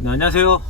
네, 안녕하세요.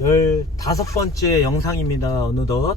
15번째 영상입니다. 어느덧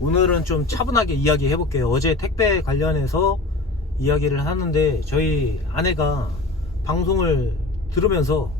오늘은 좀 차분하게 이야기 해볼게요. 어제 택배 관련해서 이야기를 하는데 저희 아내가 방송을 들으면서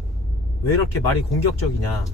왜 이렇게 말이 공격적이냐,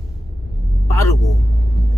빠르고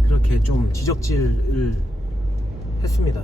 그렇게 좀 지적질을 했습니다.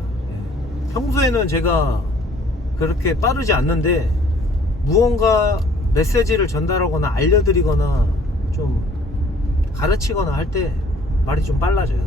평소에는 제가 그렇게 빠르지 않는데 무언가 메시지를 전달하거나 알려드리거나 좀 가르치거나 할 때 말이 좀 빨라져요.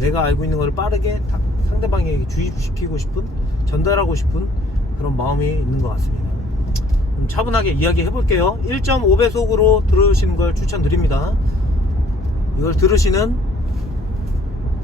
내가 알고 있는 걸 빠르게 상대방에게 주입시키고 싶은, 전달하고 싶은 그런 마음이 있는 것 같습니다. 좀 차분하게 이야기 해볼게요. 1.5배속으로 들으시는 걸 추천드립니다. 이걸 들으시는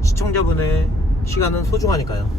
시청자분의 시간은 소중하니까요.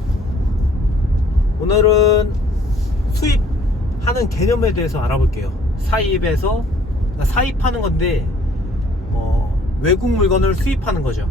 오늘은 수입하는 개념에 대해서 알아볼게요. 사입하는 건데 외국 물건을 수입하는 거죠.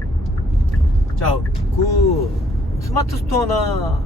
자, 그 스마트 스토어나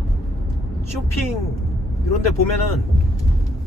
쇼핑 이런 데 보면은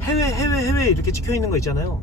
해외 이렇게 찍혀 있는 거 있잖아요.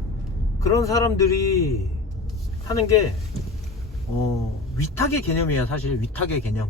그런 사람들이 하는 게 위탁의 개념이에요. 사실 위탁의 개념.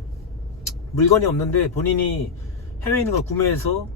물건이 없는데 본인이 해외에 있는 걸 구매해서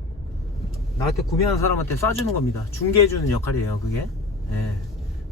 나한테 구매한 사람한테 쏴주는 겁니다. 중개해주는 역할이에요, 그게.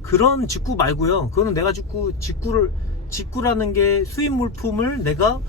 그런 직구 말고요. 그거는 내가 직구라는 게 수입 물품을 내가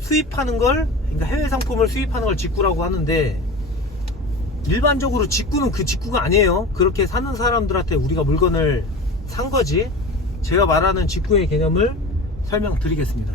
수입하는 걸, 그러니까 해외 상품을 수입하는 걸 직구라고 하는데, 일반적으로 직구는 그 직구가 아니에요. 그렇게 사는 사람들한테 우리가 물건을 산 거지. 제가 말하는 직구의 개념을 설명드리겠습니다.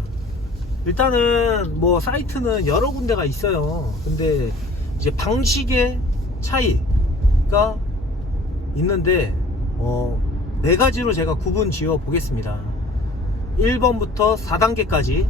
일단은 뭐 사이트는 여러 군데가 있어요. 근데 이제 방식의 차이가 있는데 네 가지로 제가 구분 지어 보겠습니다. 1번부터 4단계까지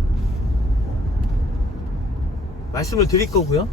말씀을 드릴 거고요.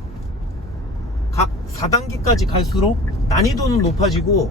각 4단계까지 갈수록 난이도는 높아지고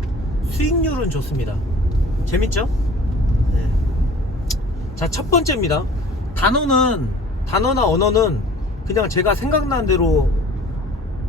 수익률은 좋습니다. 재밌죠? 네. 자, 첫 번째입니다. 단어나 언어는 그냥 제가 생각나는 대로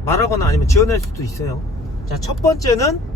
말하거나 아니면 지어낼 수도 있어요. 자, 첫 번째는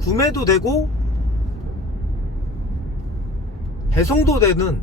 구매도 되고 배송도 되는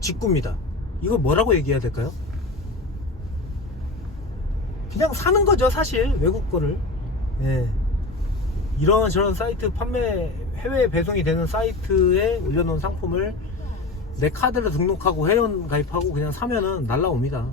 직구입니다. 이거 뭐라고 얘기해야 될까요? 그냥 사는 거죠, 사실. 외국 거를. 이런 저런 사이트 해외 배송이 되는 사이트에 올려놓은 상품을 내 카드로 등록하고 회원 가입하고 그냥 사면은 날라옵니다.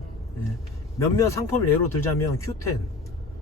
몇몇 상품을 예로 들자면 Q10,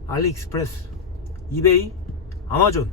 알리익스프레스, 이베이, 아마존,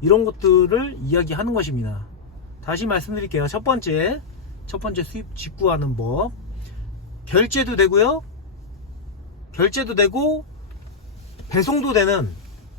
이런 것들을 이야기하는 것입니다. 다시 말씀드릴게요. 첫 번째 수입 직구하는 법. 결제도 되고요, 결제도 되고 배송도 되는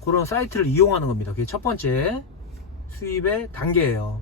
그런 사이트를 이용하는 겁니다. 그게 첫 번째 수입의 단계예요.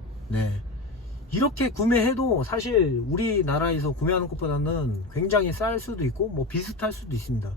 이렇게 구매해도 사실 우리나라에서 구매하는 것보다는 굉장히 쌀 수도 있고 뭐 비슷할 수도 있습니다.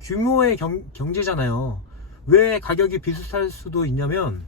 규모의 경제잖아요. 왜 가격이 비슷할 수도 있냐면,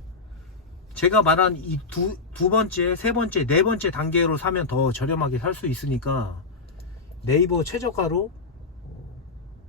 제가 말한 이 두 번째, 세 번째, 네 번째 단계로 사면 더 저렴하게 살 수 있으니까 네이버 최저가로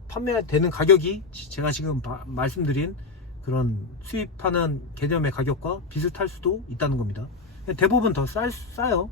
판매되는 가격이 제가 지금 말씀드린 그런 수입하는 개념의 가격과 비슷할 수도 있다는 겁니다. 대부분 더 싸요.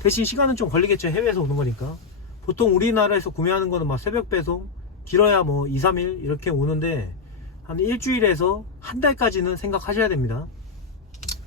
대신 시간은 좀 걸리겠죠. 해외에서 오는 거니까. 보통 우리나라에서 구매하는 거는 막 새벽 배송, 길어야 뭐 2, 3일 이렇게 오는데 한 일주일에서 한 달까지는 생각하셔야 됩니다.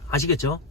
아시겠죠?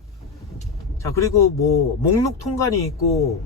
자, 그리고 뭐 목록 통관이 있고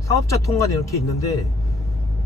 사업자 통관이 이렇게 있는데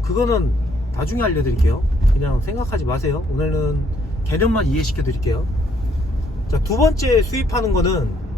그거는 나중에 알려드릴게요. 그냥 생각하지 마세요. 오늘은 개념만 이해시켜 드릴게요. 자, 두 번째 수입하는 거는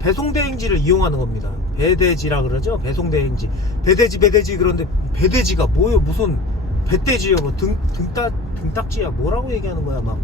배송대행지를 이용하는 겁니다. 배대지라 그러죠? 배송대행지. 배대지 그런데 배대지가 뭐예요? 무슨 배대지요? 뭐 등딱지야? 뭐라고 얘기하는 거야? 막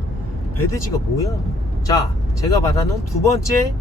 배대지가 뭐야? 자, 제가 말하는 두 번째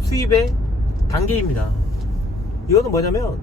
수입의 단계입니다. 이거는 뭐냐면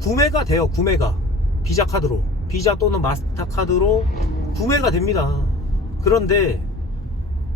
구매가 돼요. 구매가 비자 카드로, 비자 또는 마스터카드로 구매가 됩니다. 그런데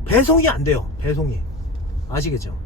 배송이 안 돼요. 배송이. 아시겠죠?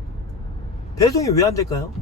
배송이 왜 안 될까요?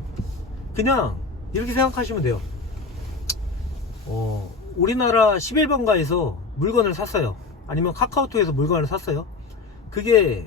그냥 이렇게 생각하시면 돼요. 우리나라 11번가에서 물건을 샀어요. 아니면 카카오톡에서 물건을 샀어요. 그게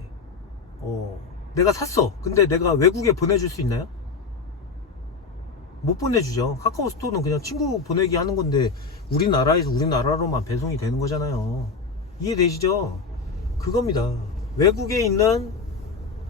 내가 샀어. 근데 내가 외국에 보내줄 수 있나요? 못 보내주죠. 카카오 스토어는 그냥 친구 보내기 하는 건데 우리나라에서 우리나라로만 배송이 되는 거잖아요. 이해되시죠? 그겁니다. 외국에 있는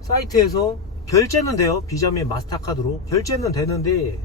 사이트에서 결제는 돼요. 비자 및 마스터카드로 결제는 되는데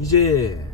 이제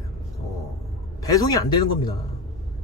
배송이 안 되는 겁니다.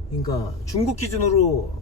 그러니까 중국 기준으로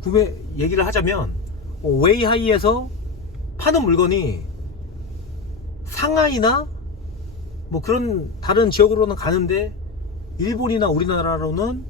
구매 얘기를 하자면 웨이하이에서 파는 물건이 상하이나 뭐 그런 다른 지역으로는 가는데 일본이나 우리나라로는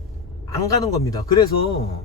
안 가는 겁니다. 그래서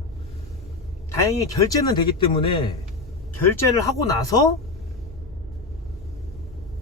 다행히 결제는 되기 때문에 결제를 하고 나서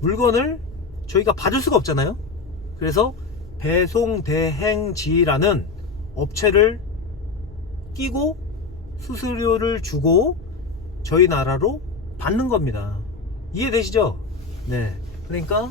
물건을 저희가 받을 수가 없잖아요. 그래서 배송대행지라는 업체를 끼고 수수료를 주고 저희 나라로 받는 겁니다. 이해되시죠? 네. 그러니까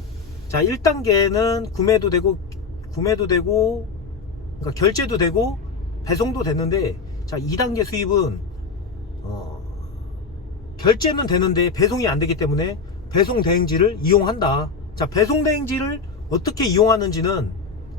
자 1단계는 구매도 되고 그러니까 결제도 되고 배송도 됐는데 자 2단계 수입은 결제는 되는데 배송이 안 되기 때문에 배송 대행지를 이용한다. 자 배송 대행지를 어떻게 이용하는지는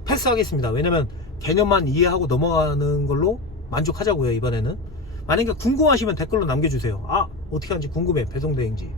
패스하겠습니다. 왜냐면 개념만 이해하고 넘어가는 걸로 만족하자고요. 이번에는 만약에 궁금하시면 댓글로 남겨주세요. 아 어떻게 하는지 궁금해. 배송 대행지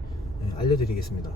네, 알려드리겠습니다.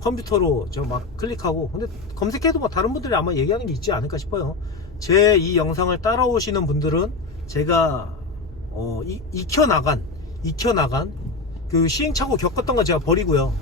컴퓨터로 저 막 클릭하고 근데 검색해도 뭐 다른 분들이 아마 얘기하는 게 있지 않을까 싶어요. 제 이 영상을 따라오시는 분들은 제가 익혀나간 그 시행착오 겪었던 거 제가 버리고요.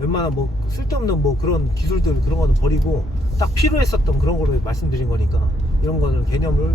웬만한 뭐 쓸데없는 뭐 그런 기술들 그런 거는 버리고 딱 필요했었던 그런 거를 말씀드린 거니까 이런 거는 개념을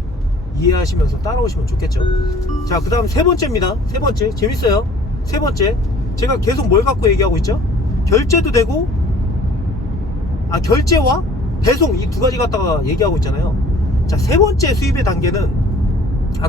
이해하시면서 따라오시면 좋겠죠. 자 그 다음 세 번째입니다. 세 번째 재밌어요. 세 번째 제가 계속 뭘 갖고 얘기하고 있죠? 결제도 되고 결제와 배송 이 두 가지 갖다가 얘기하고 있잖아요. 자 세 번째 수입의 단계는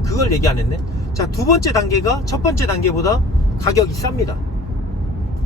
그걸 얘기 안 했네. 자 두 번째 단계가 첫 번째 단계보다 가격이 쌉니다.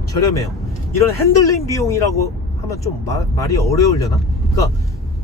저렴해요. 이런 핸들링 비용이라고 하면 좀 말이 어려우려나? 그러니까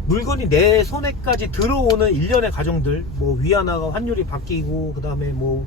물건이 내 손에까지 들어오는 일련의 과정들 뭐 위안화가 환율이 바뀌고 그 다음에 뭐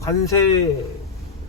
관세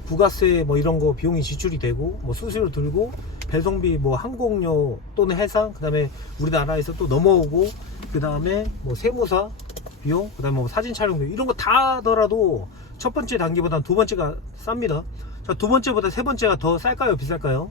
부가세 뭐 이런 거 비용이 지출이 되고 뭐 수수료 들고 배송비 뭐 항공료 또는 해상 그 다음에 우리나라에서 또 넘어오고 그 다음에 뭐 세무사 비용 그 다음에 뭐 사진 촬영 비용 이런 거 다 하더라도 첫 번째 단계보다는 두 번째가 쌉니다. 자, 두 번째보다 세 번째가 더 쌀까요 비쌀까요?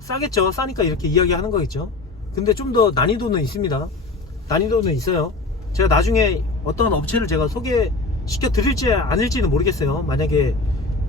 싸겠죠. 싸니까 이렇게 이야기하는 거겠죠. 근데 좀 더 난이도는 있습니다. 난이도는 있어요. 제가 나중에 어떤 업체를 제가 소개시켜 드릴지 아닐지는 모르겠어요. 만약에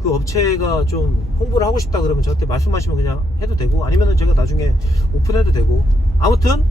그 업체가 좀 홍보를 하고 싶다 그러면 저한테 말씀하시면 그냥 해도 되고 아니면은 제가 나중에 오픈해도 되고 아무튼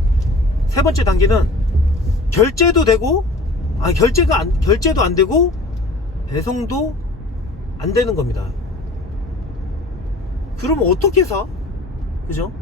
세 번째 단계는 결제도 되고 결제도 안 되고 배송도 안 되는 겁니다. 그러면 어떻게 사? 그죠?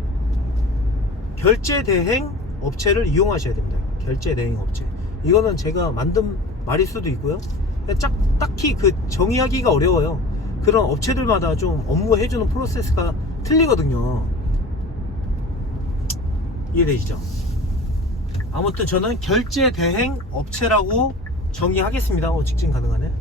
결제 대행 업체를 이용하셔야 됩니다. 결제 대행 업체. 이거는 제가 만든 말일 수도 있고요. 딱히 그 정의하기가 어려워요. 그런 업체들마다 좀 업무 해주는 프로세스가 틀리거든요. 이해되시죠? 아무튼 저는 결제 대행 업체라고 정의하겠습니다. 직진 가능하네.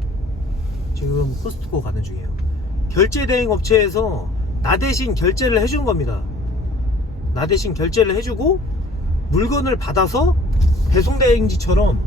지금 코스트코 가는 중이에요. 결제 대행 업체에서 나 대신 결제를 해주는 겁니다. 나 대신 결제를 해주고 물건을 받아서 배송 대행지처럼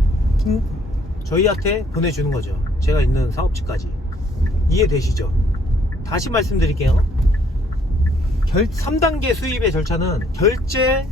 저희한테 보내주는 거죠. 제가 있는 사업지까지. 이해되시죠? 다시 말씀드릴게요. 3단계 수입의 절차는 결제도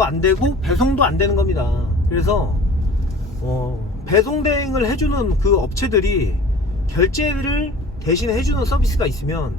안 되고 배송도 안 되는 겁니다. 그래서 배송 대행을 해주는 그 업체들이 결제를 대신 해주는 서비스가 있으면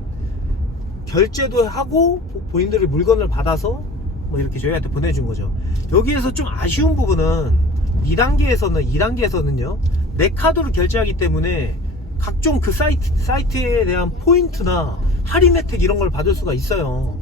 결제도 하고 본인들이 물건을 받아서 뭐 이렇게 저희한테 보내준 거죠. 여기에서 좀 아쉬운 부분은 2단계에서는요 내 카드로 결제하기 때문에 각종 그 사이트에 대한 포인트나 할인 혜택 이런 걸 받을 수가 있어요.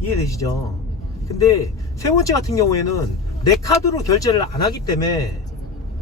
이해되시죠? 근데 세 번째 같은 경우에는 내 카드로 결제를 안 하기 때문에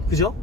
그죠?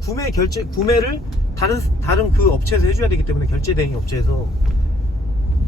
구매를 다른 그 업체에서 해줘야 되기 때문에 결제 대행 업체에서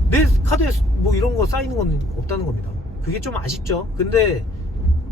내 카드에 뭐 이런 거 쌓이는 건 없다는 겁니다. 그게 좀 아쉽죠. 근데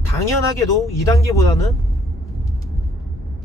당연하게도 2단계보다는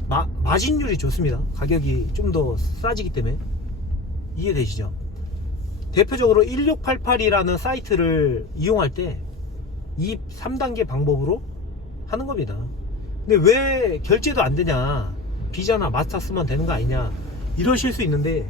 마진율이 좋습니다. 가격이 좀 더 싸지기 때문에. 이해되시죠? 대표적으로 1688이라는 사이트를 이용할 때 이 3단계 방법으로 하는 겁니다. 근데 왜 결제도 안 되냐, 비자나 마스터 쓰면 되는 거 아니냐 이러실 수 있는데,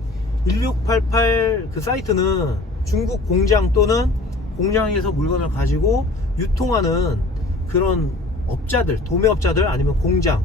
1688 그 사이트는 중국 공장 또는 공장에서 물건을 가지고 유통하는 그런 업자들, 도매업자들 아니면 공장,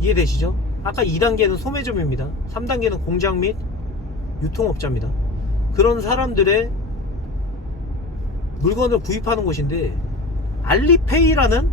이해되시죠? 아까 2단계는 소매점입니다. 3단계는 공장 및 유통업자입니다. 그런 사람들의 물건을 구입하는 곳인데, 알리페이라는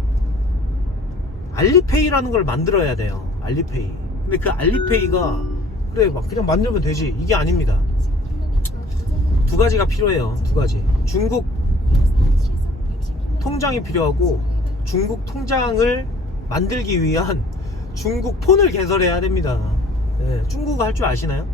걸 만들어야 돼요. 알리페이. 근데 그 알리페이가 그래 막 그냥 만들면 되지, 이게 아닙니다. 두 가지가 필요해요. 두 가지. 중국 통장이 필요하고, 중국 통장을 만들기 위한 중국 폰을 개설해야 됩니다. 네, 중국어 할 줄 아시나요?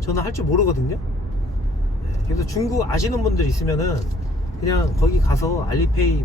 저는 할 줄 모르거든요. 네, 그래서 중국 아시는 분들 있으면은 그냥 거기 가서 알리페이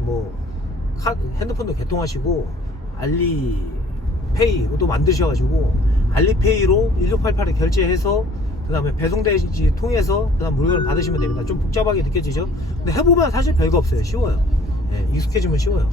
핸드폰도 개통하시고 알리페이도 만드셔가지고 알리페이로 1688에 결제해서 그 다음에 배송대지 통해서 그 다음 물건을 받으시면 됩니다. 좀 복잡하게 느껴지죠? 근데 해보면 사실 별거 없어요. 쉬워요. 네, 익숙해지면 쉬워요.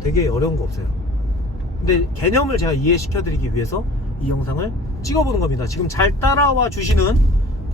되게 어려운 거 없어요. 근데 개념을 제가 이해시켜 드리기 위해서 이 영상을 찍어보는 겁니다. 지금 잘 따라와 주시는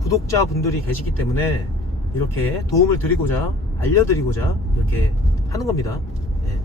구독자분들이 계시기 때문에 이렇게 도움을 드리고자, 알려드리고자 이렇게 하는 겁니다. 네.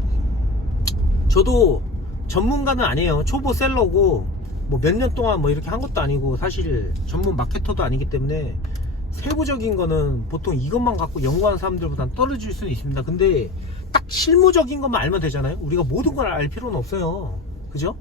저도 전문가는 아니에요. 초보 셀러고 뭐 몇 년 동안 뭐 이렇게 한 것도 아니고, 사실 전문 마케터도 아니기 때문에 세부적인 거는 보통 이것만 갖고 연구하는 사람들보다는 떨어질 수는 있습니다. 근데 딱 실무적인 것만 알면 되잖아요. 우리가 모든 걸 알 필요는 없어요. 그죠?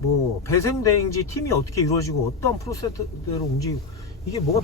뭐 배송대행지 팀이 어떻게 이루어지고 어떠한 프로세스대로 움직이고, 이게 뭐가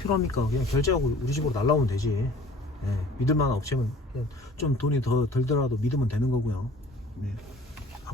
필요합니까? 그냥 결제하고 우리 집으로 날라오면 되지. 네, 믿을만한 업체면 그냥 좀 돈이 더 들더라도 믿으면 되는 거고요. 네.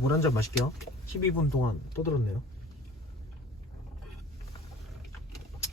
물 한 잔 마실게요. 12분 동안 떠들었네요.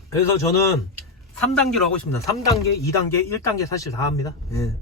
그래서 저는 3단계로 하고 있습니다. 3단계, 2단계, 1단계 사실 다 합니다. 네.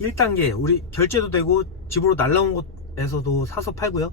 1단계 우리 결제도 되고 집으로 날라온 곳에서도 사서 팔고요.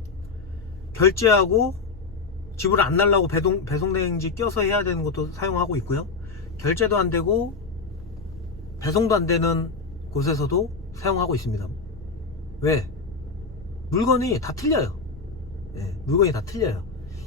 결제하고 집으로 안 날라오고 배송대행지 껴서 해야 되는 것도 사용하고 있고요. 결제도 안 되고 배송도 안 되는 곳에서도 사용하고 있습니다. 왜? 물건이 다 틀려요. 네, 물건이 다 틀려요.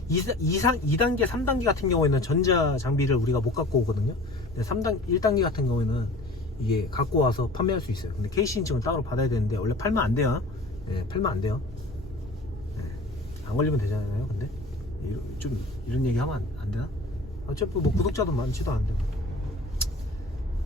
2단계, 3단계 같은 경우에는 전자 장비를 우리가 못 갖고 오거든요. 1단계 같은 경우에는 이게 갖고 와서 판매할 수 있어요. 근데 KC 인증을 따로 받아야 되는데 원래 팔면 안 돼요. 네, 팔면 안 돼요. 네, 안 걸리면 되잖아요. 근데 좀 이런 얘기 하면 안 되나? 어차피 뭐 구독자도 많지도 않은데.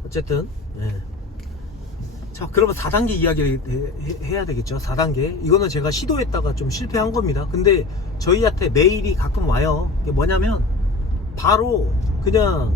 어쨌든 네. 자, 그러면 4단계 이야기를 해야 되겠죠. 4단계 이거는 제가 시도했다가 좀 실패한 겁니다. 근데 저희한테 메일이 가끔 와요. 이게 뭐냐면 바로 그냥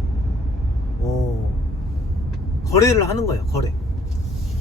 거래를 하는 거예요. 거래.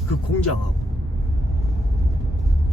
그 공장하고.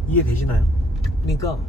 이해되시나요? 그러니까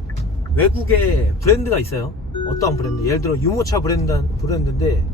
외국에 브랜드가 있어요. 어떠한 브랜드? 예를 들어 유모차 브랜드인데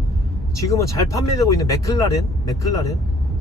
지금은 잘 판매되고 있는 맥클라렌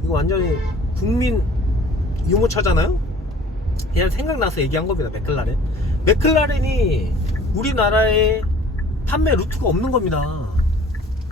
이거 완전히 국민 유모차잖아요. 그냥 생각나서 얘기한 겁니다. 맥클라렌이 우리나라에 판매 루트가 없는 겁니다.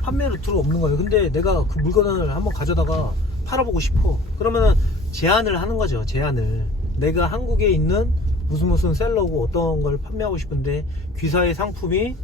판매 루트가 없는 거예요. 근데 내가 그 물건을 한번 가져다가 팔아보고 싶어. 그러면은 제안을 하는 거죠. 제안을. 내가 한국에 있는 무슨 셀러고 어떤 걸 판매하고 싶은데 귀사의 상품이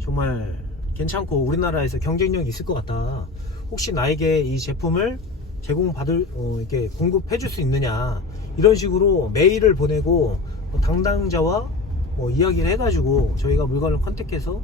정말 괜찮고 우리나라에서 경쟁력이 있을 것 같다. 혹시 나에게 이 제품을 이렇게 공급해 줄 수 있느냐, 이런 식으로 메일을 보내고 담당자와 이야기를 해가지고 저희가 물건을 컨택해서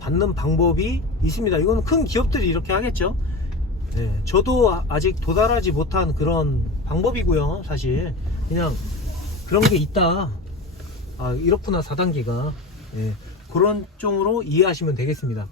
받는 방법이 있습니다. 이거는 큰 기업들이 이렇게 하겠죠. 네, 저도 아직 도달하지 못한 그런 방법이고요. 사실 그냥 그런 게 있다. 아, 이렇구나 4단계가. 네, 그런 쪽으로 이해하시면 되겠습니다.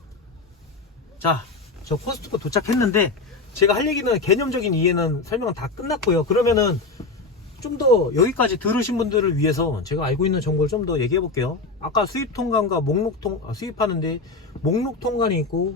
자, 저 코스트코 도착했는데 제가 할 얘기는 개념적인 이해는 설명은 다 끝났고요. 그러면은 좀 더 여기까지 들으신 분들을 위해서 제가 알고 있는 정보를 좀 더 얘기해 볼게요. 아까 수입 통관과 수입하는데 목록 통관이 있고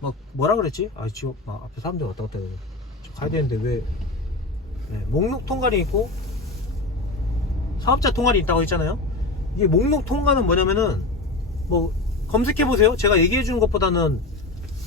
막 뭐라 그랬지? 지금 앞에 사람들 왔다 갔다 해요. 저 가야 되는데 왜? 네, 목록 통관이 있고 사업자 통관이 있다고 했잖아요. 이게 목록 통과는 뭐냐면은 뭐 검색해 보세요. 제가 얘기해 주는 것보다는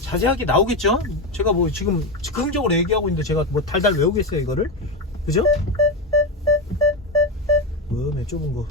자세하게 나오겠죠? 제가 뭐 지금 즉흥적으로 얘기하고 있는데 제가 뭐 달달 외우겠어요 이거를? 그죠? 왜 좁은 거.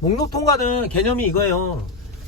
목록 통과는 개념이 이거예요.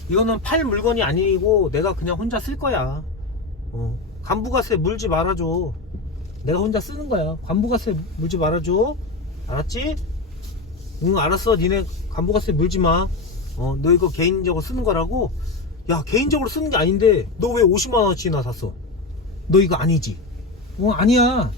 이거는 팔 물건이 아니고 내가 그냥 혼자 쓸 거야. 관부가세 물지 말아줘. 내가 혼자 쓰는 거야. 관부가세 물지 말아줘. 알았지? 응, 알았어. 니네 관부가세 물지 마. 너 이거 개인적으로 쓰는 거라고? 야, 개인적으로 쓰는 게 아닌데 너 왜 50만원어치나 샀어? 너 이거 아니지? 아니야.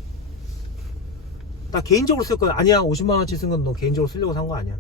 나 개인적으로 쓸 거야. 아니야, 50만원어치 쓴 건 너 개인적으로 쓰려고 산 거 아니야.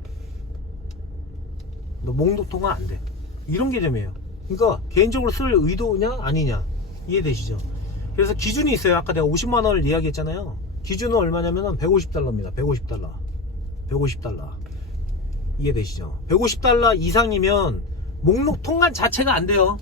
너 목록 통과 안 돼. 이런 개념이에요. 그러니까 개인적으로 쓸 의도냐 아니냐 이해되시죠? 그래서 기준이 있어요. 아까 내가 50만원을 이야기했잖아요. 기준은 얼마냐면은 150달러입니다 150달러 150달러 이해되시죠? 150달러 이상이면 목록 통관 자체가 안 돼요.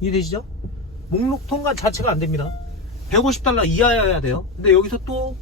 이해되시죠? 목록 통관 자체가 안 됩니다. 150달러 이하여야 돼요. 근데 여기서 또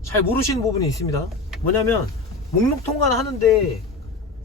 잘 모르시는 부분이 있습니다. 뭐냐면 목록 통관 하는데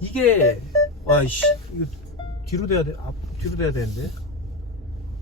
이게 아이씨 이거 뒤로 돼야 돼. 뒤로 돼야 되는데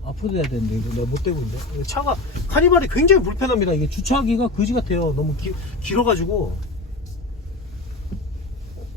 앞으로 돼야 되는데 이거 내가 못 대고 있는데. 차가 카니발이 굉장히 불편합니다. 이게 주차하기가 거지 같아요. 너무 길어가지고.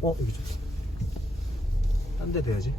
여기 좀 딴 데 돼야지.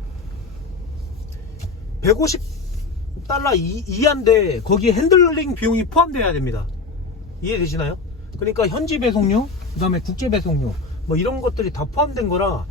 150달러 이하인데 거기에 핸들링 비용이 포함되어야 됩니다. 이해되시나요? 그러니까 현지 배송료, 그 다음에 국제 배송료 뭐 이런 것들이 다 포함된 거라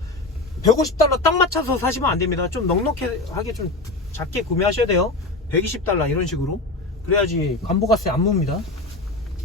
150달러 딱 맞춰서 사시면 안 됩니다. 좀 넉넉하게 좀 작게 구매하셔야 돼요. 120달러 이런 식으로. 그래야지 관부가세 안 묻습니다.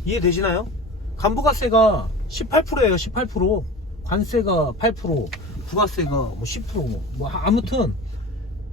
이해되시나요? 관부가세가 18%예요. 18%. 관세가 8%, 부가세가 뭐 10%, 뭐 아무튼.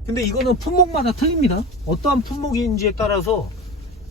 근데 이거는 품목마다 틀립니다. 어떠한 품목인지에 따라서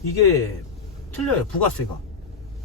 이게 틀려요. 부가세가.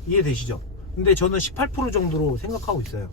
이해되시죠? 근데 저는 18% 정도로 생각하고 있어요.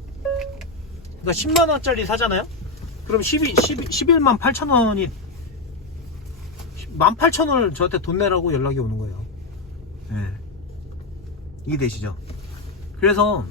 그러니까 10만원짜리 사잖아요? 그럼 11만 8천원이 18,000원을 저한테 돈 내라고 연락이 오는 거예요. 네. 이해되시죠? 그래서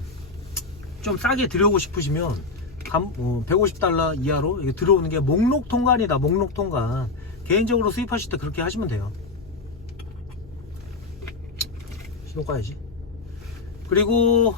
좀 싸게 들여오고 싶으시면 150달러 이하로 이게 들어오는 게 목록 통관이다. 목록 통관. 개인적으로 수입하실 때 그렇게 하시면 돼요. 신호 꺼야지. 그리고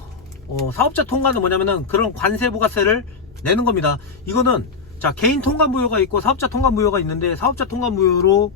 사업자 통관은 뭐냐면은 그런 관세 부가세를 내는 겁니다. 이거는 자 개인 통관 무효가 있고 사업자 통관 무효가 있는데, 사업자 통관 무효로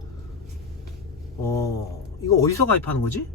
이거 어디서 가입하는 거지?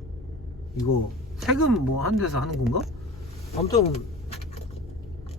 이거 세금 뭐 하는 데서 하는 건가? 아무튼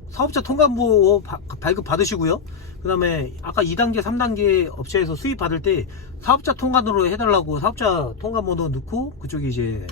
사업자 통관 무효 발급 받으시고요. 그 다음에 아까 2단계 3단계 업체에서 수입 받을 때 사업자 통관으로 해달라고 사업자 통관 번호 넣고 그쪽이 이제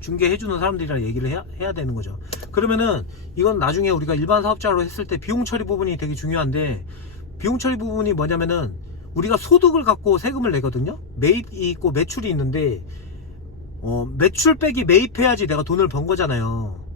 중개해주는 사람들이랑 얘기를 해야 되는 거죠. 그러면은 이건 나중에 우리가 일반 사업자로 했을 때 비용 처리 부분이 되게 중요한데, 비용 처리 부분이 뭐냐면은 우리가 소득을 갖고 세금을 내거든요. 매입이 있고 매출이 있는데 매출 빼기 매입해야지 내가 돈을 번 거잖아요.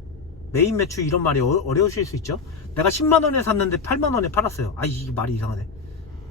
매입 매출 이런 말이 어려우실 수 있죠. 내가 10만원에 샀는데 8만원에 팔았어요. 이 말이 이상하네.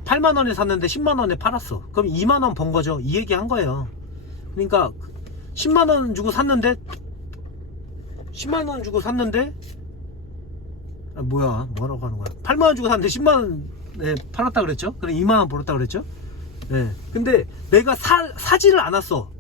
8만원에 샀는데 10만원에 팔았어. 그럼 2만원 번 거죠. 이 얘기 한 거예요. 그러니까 10만원 주고 샀는데 10만원 주고 샀는데 뭐라고 하는 거야. 8만원 주고 샀는데 10만원에 팔았다 그랬죠. 그래 2만원 벌었다 그랬죠. 네. 근데 내가 사지를 않았어.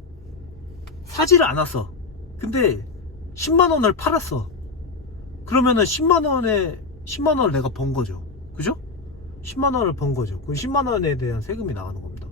근데 10만원을 팔았어. 그러면은 10만원을 내가 번 거죠. 그죠? 10만원을 번 거죠. 그럼 10만원에 대한 세금이 나가는 겁니다.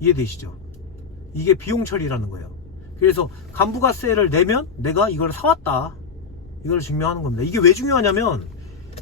이해되시죠? 이게 비용 처리라는 거예요. 그래서 간부가세를 내면 내가 이걸 사왔다, 이걸 증명하는 겁니다. 이게 왜 중요하냐면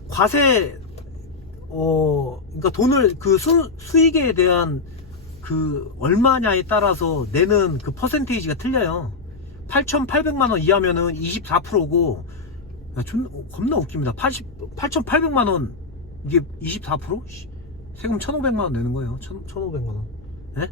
과세 그러니까 돈을 그 수익에 대한 그 얼마냐에 따라서 내는 그 퍼센테이지가 틀려요. 8,800만원 이하면은 24%고 겁나 웃깁니다. 8,800만원 이게 24%? 세금 1,500만원 내는 거예요. 1,500만원. 네?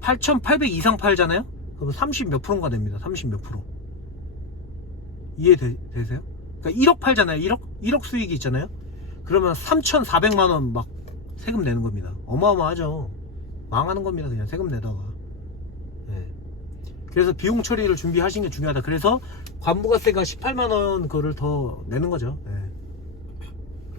8,800 이상 팔잖아요? 그럼 30 몇 프로인가 됩니다. 30 몇 프로. 이해되세요? 그러니까 1억 팔잖아요. 1억 수익이 있잖아요? 그러면 3,400만원 막 세금 내는 겁니다. 어마어마하죠. 망하는 겁니다. 그냥 세금 내다가. 네. 그래서 비용 처리를 준비하시는 게 중요하다. 그래서 관부가세가 18만원 그거를 더 내는 거죠.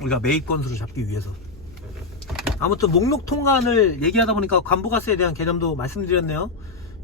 우리가 매입 건수를 잡기 위해서. 아무튼 목록 통관을 얘기하다 보니까 관부가세에 대한 개념도 말씀드렸네요.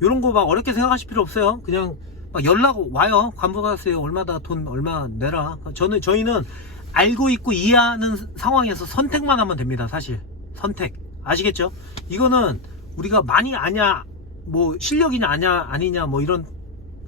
요런 거 막 어렵게 생각하실 필요 없어요. 그냥 막 연락 와요. 관부가세 얼마다, 돈 얼마 내라. 저희는 알고 있고 이해하는 상황에서 선택만 하면 됩니다. 사실 선택 아시겠죠? 이거는 우리가 많이 아냐, 뭐 실력이냐 아니냐 뭐 이런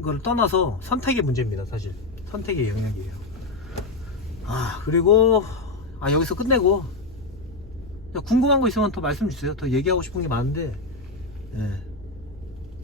걸 떠나서 선택의 문제입니다. 사실 선택의 영역이에요. 그리고 여기서 끝내고 궁금한 거 있으면 더 말씀 주세요. 더 얘기하고 싶은 게 많은데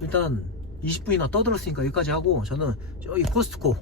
일단 20분이나 떠들었으니까 여기까지 하고, 저는 저기 코스트코,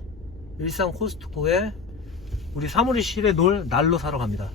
일산 코스트코에 우리 사무실에 놓을 난로 사러 갑니다.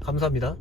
감사합니다.